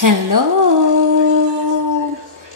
Hello!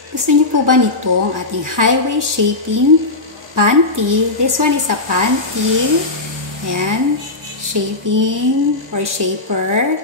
Gusto niyo po ba nito ang ating highway shaping panty? This one is a panty. Ayan. Shaping or shaper.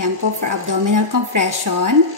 Ayan po for abdominal compression.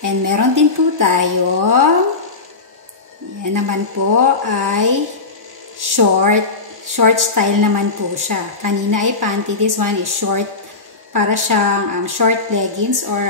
And meron din po tayo. Ayan naman po ay short. Short style naman po siya. Kanina ay panty. This one is short. Para siyang short leggings or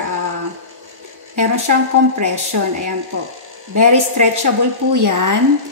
meron siyang compression. Ayan po. Very stretchable po yan.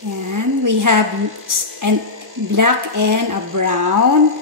Ayan. We have black and a brown.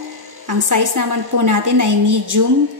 Ang size naman po natin ay medium,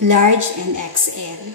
large, and XL.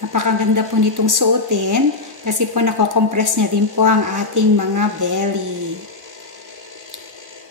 Napakaganda po nitong suotin kasi po nako-compress niya din po ang ating mga belly.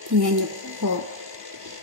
Tingnan niyo po.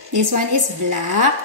This one is black.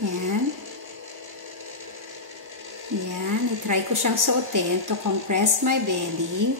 Ayan. Ayan. I-try ko siyang suotin to compress my belly.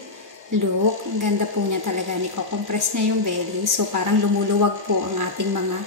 Look. Ang ganda po niya talaga. Niko-compress niya yung belly. So, parang lumuluwag po ang ating mga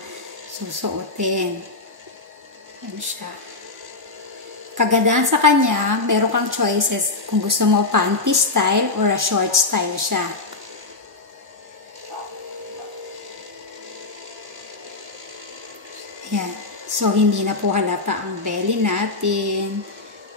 susuotin. Ayan siya. Kagandahan sa kanya, meron kang choices kung gusto mo panty style or a short style siya. Ayan. So, hindi na po halata ang belly natin.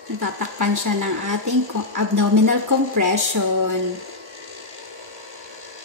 Natatakpan siya ng ating abdominal compression.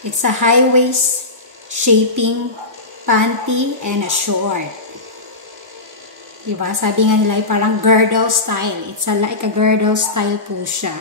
It's a high waist shaping panty and a short. Diba? Sabi nga nila ay parang girdle style. It's like a girdle style po siya.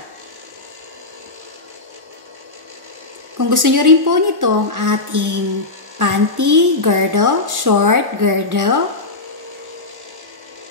Kung gusto nyo rin po nito ang ating panty, girdle, short, girdle,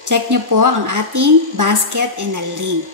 check nyo po ang ating basket and a link.